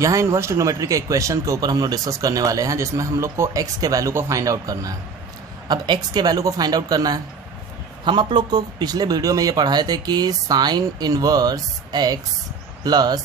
यहाँ inverse trigonometry के equation के ऊपर हम लोग डिस्कस करने वाले हैं, जिसमें हम लोग को x के वैल्यू को फाइंड आउट करना है। अब x के वैल्यू को फाइंड आउट करना है, हम आप लोग को पिछले वीडियो में ये पढ़ाए थे कि sine inverse x plus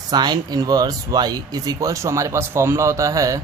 sine inverse y is equals to, हमारे पास फॉर्मूला होता है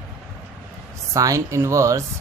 sine inverse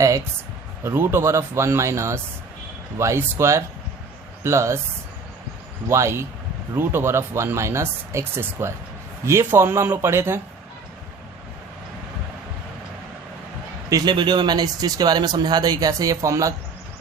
x root over of 1 minus Y square plus y root over of 1 minus x square. ये फॉर्मूला हम लोग पढ़े थे पिछले वीडियो में। मैंने इस चीज़ के बारे में समझाया था कि कैसे ये फॉर्मूला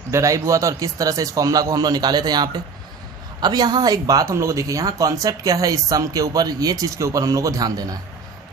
डिराइव हुआ था और किस तरह से इस फॉर्मूला को हम लोग निकाले थे यहाँ पे। अब यहाँ एक बात हम लोग को देखिए, यहाँ कॉन्सेप्ट क्या है इस सम के ऊपर, ये चीज़ के ऊपर हम लोग को ध्यान देना है।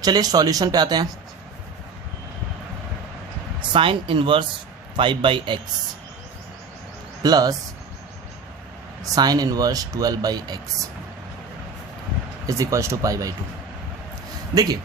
चलिए सॉल्यूशन पे आते हैं। Sine inverse 5/x plus sine inverse 12/x is equals to π/2। देखिए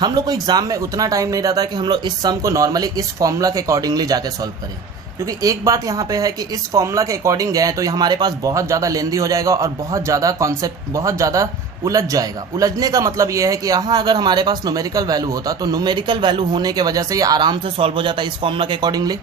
हम लोग को एग्जाम में उतना टाइम नहीं रहता है कि हम लोग इस सम को नॉर्मली इस फॉर्मूला के अकॉर्डिंगली जाके सॉल्व करें, क्योंकि एक बात यहाँ पे है कि इस फॉर्मूला के अकॉर्डिंग गए तो हमारे पास बहुत ज़्यादा लेंदी हो जाएगा और बहुत ज़्यादा कॉन्सेप्ट बहुत ज़्यादा उलझ जाएगा। उलझने का मतलब ये है कि यहाँ अगर हमारे पास न्यूमेरिकल वैल्यू होता तो न्यूमेरिकल वैल्यू होने की वजह से ये आराम से सॉल्व हो जाता है इस फॉर्मूला के अकॉर्डिंगली,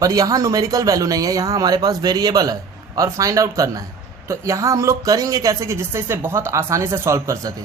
पर यहाँ न्यूमेरिकल वैल्यू नहीं है, यहाँ हमारे पास वेरिएबल है और फाइंड आउट करना है। तो यहाँ हम लोग करेंगे कैसे कि जिससे इसे बहुत आसानी से सॉल्व कर सकें।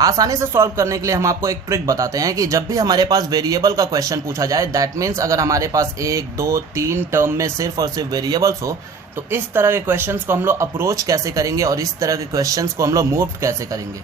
आसानी से सॉल्व करने के लिए हम आपको एक ट्रिक बताते हैं कि जब भी हमारे पास वेरिएबल का क्वेश्चन पूछा जाए, दैट मीन्स अगर हमारे पास 1, 2, 3 टर्म में सिर्फ और सिर्फ वेरिएबल्स हो, तो इस तरह के क्वेश्चंस को हम लोग अप्रोच कैसे करेंगे और इस तरह के क्वेश्चंस को हम लोग मूव कैसे करेंगे।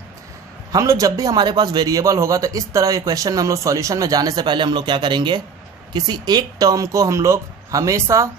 हम लोग जब भी हमारे पास वेरिएबल होगा तो इस तरह के क्वेश्चन में हम लोग सॉल्यूशन में जाने से पहले हम लोग क्या करेंगे, किसी एक टर्म को हम लोग हमेशा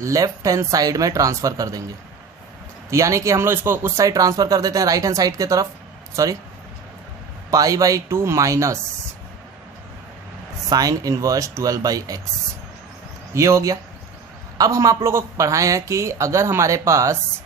लेफ्ट हैंड साइड में ट्रांसफ़र कर देंगे। यानी कि हम लोग इसको उस साइड ट्रांसफ़र कर देते हैं, राइट हैंड साइड की तरफ, sorry π/2 minus sine inverse 12/x, ये हो गया। अब हम आप लोगों को पढ़ाए हैं कि अगर हमारे पास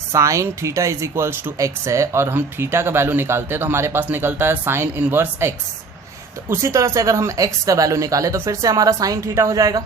sine theta is equals to x है और हम थीटा का वैल्यू निकालते हैं तो हमारे पास निकलता है साइन इनवर्स x। तो उसी तरह से अगर हम x का वैल्यू निकालें तो फिर से हमारा साइन थीटा हो जाएगा।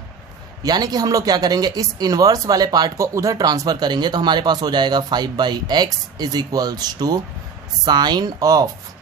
यानी कि हम लोग क्या करेंगे, इस इन्वर्स वाले पार्ट को उधर ट्रांसफ़र करेंगे तो हमारे पास हो जाएगा 5/x is equals to sine of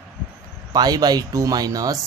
π/2 minus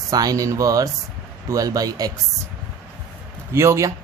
sine inverse 12/x, ये हो गया।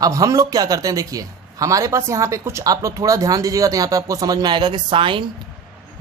अब हम लोग क्या करते हैं, देखिए हमारे पास यहाँ पे कुछ, आप लोग थोड़ा ध्यान दीजिएगा तो यहाँ पे आपको समझ में आएगा कि साइन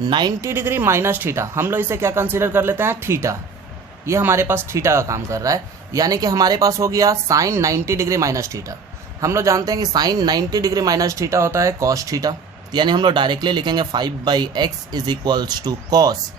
90 डिग्री माइनस थीटा, हम लोग इसे क्या कंसीडर कर लेते हैं, थीटा। ये हमारे पास थीटा का काम कर रहा है, यानी कि हमारे पास हो गया साइन 90 डिग्री माइनस थीटा। हम लोग जानते हैं कि साइन 90 डिग्री माइनस थीटा होता है कॉस थीटा, यानी हम लोग डायरेक्टली लिखेंगे 5/x is equals to cos.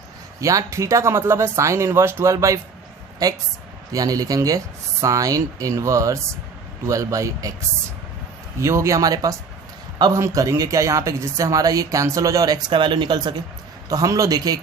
यहाँ थीटा का मतलब है साइन इनवर्स 12/x, यानी लिखेंगे साइन इनवर्स 12/x, ये हो गया हमारे पास। अब हम करेंगे क्या यहाँ पे, जिससे हमारा ये कैंसिल हो जाए और x का वैल्यू निकल सके। तो हम लोग देखिए एक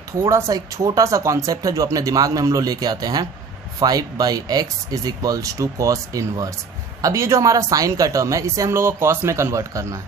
छोटा सा कॉन्सेप्ट है जो अपने दिमाग में हम लोग लेके आते हैं, 5/x is equals to cos inverse. अब ये जो हमारा साइन का टर्म है इसे हम लोग को कॉस में कन्वर्ट करना है,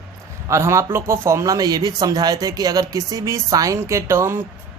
और हम आप लोग को फॉर्मूला में ये भी समझाए थे कि अगर किसी भी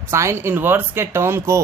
साइन इनवर्स के टर्म को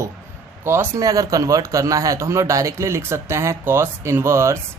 कॉस में अगर कन्वर्ट करना है तो हम लोग डायरेक्टली लिख सकते हैं cos inverse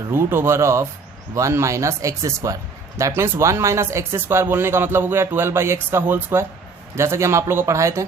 root over of 1 minus x square. That means 1 minus x square बोलने का मतलब हो गया 12/x का होल स्क्वायर, जैसा कि हम आप लोगों को पढ़ाए थे।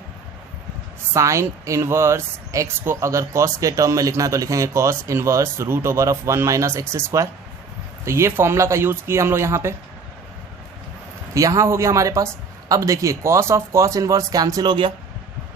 साइन इनवर्स x को अगर कॉस के टर्म में लिखना है तो लिखेंगे cos inverse root over of 1 minus x square. तो ये फॉर्मूला का यूज़ किया हम लोग यहाँ पे, यहाँ हो गया हमारे पास। अब देखिए cos of cos inverse cancel हो गया,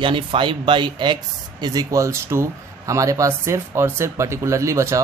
यानी 5/x इज इक्वल्स टू हमारे पास सिर्फ और सिर्फ पर्टिकुलरली बचा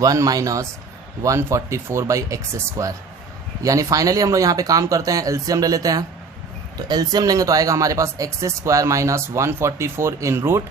1 माइनस 144/x स्क्वायर। यानी फाइनली हम लोग यहाँ पे काम करते हैं, एलसीएम ले लेते हैं। तो एलसीएम लेंगे तो आएगा हमारे पास x स्क्वायर माइनस 144 इन रूट,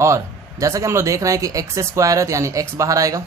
और जैसा कि हम लोग देख रहे हैं कि x स्क्वायर है तो यानी x बाहर आएगा।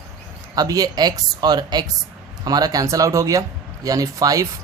अब ये x और x हमारा कैंसिल आउट हो गया, यानी 5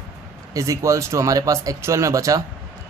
इज इक्वल्स टू हमारे पास एक्चुअल में बचा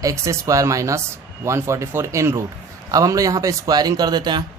x स्क्वायर माइनस 144 इन रूट। अब हम लोग यहाँ पे स्क्वायरिंग कर देते हैं,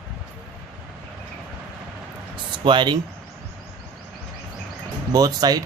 स्क्वायरिंग बोथ साइड,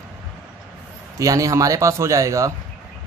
तो यानी हमारे पास हो जाएगा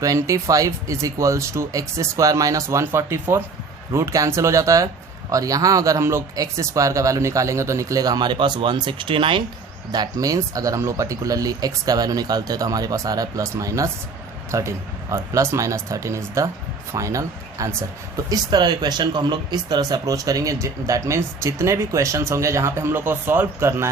25 is equals to x square minus 144, root cancel हो जाता है, और यहाँ अगर हम लोग एक्स स्क्वायर का वैल्यू निकालेंगे तो निकलेगा हमारे पास 169। दैट मीन्स अगर हम लोग पर्टिकुलरली x का वैल्यू निकालते हैं तो हमारे पास आ रहा है +-13। और plus minus 13 is the final answer. तो इस तरह के क्वेश्चन को हम लोग इस तरह से अप्रोच करेंगे। दैट मीन्स जितने भी क्वेश्चंस होंगे जहाँ पे हम लोग को सॉल्व करना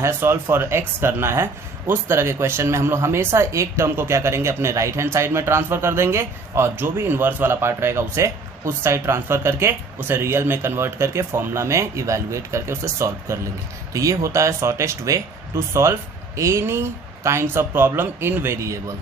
है, सॉल्व फॉर एक्स करना है, उस तरह के क्वेश्चन में हम लोग हमेशा एक टर्म को क्या करेंगे, अपने राइट हैंड साइड में ट्रांसफर कर देंगे और जो भी इन्वर्स वाला पार्ट रहेगा उसे उस साइड ट्रांसफर करके उसे रियल में कन्वर्ट करके फॉर्मूला में इवेल्युएट करके उसे सॉल्व कर लेंगे। तो ये होता है shortest way to solve any kinds of problem in variable.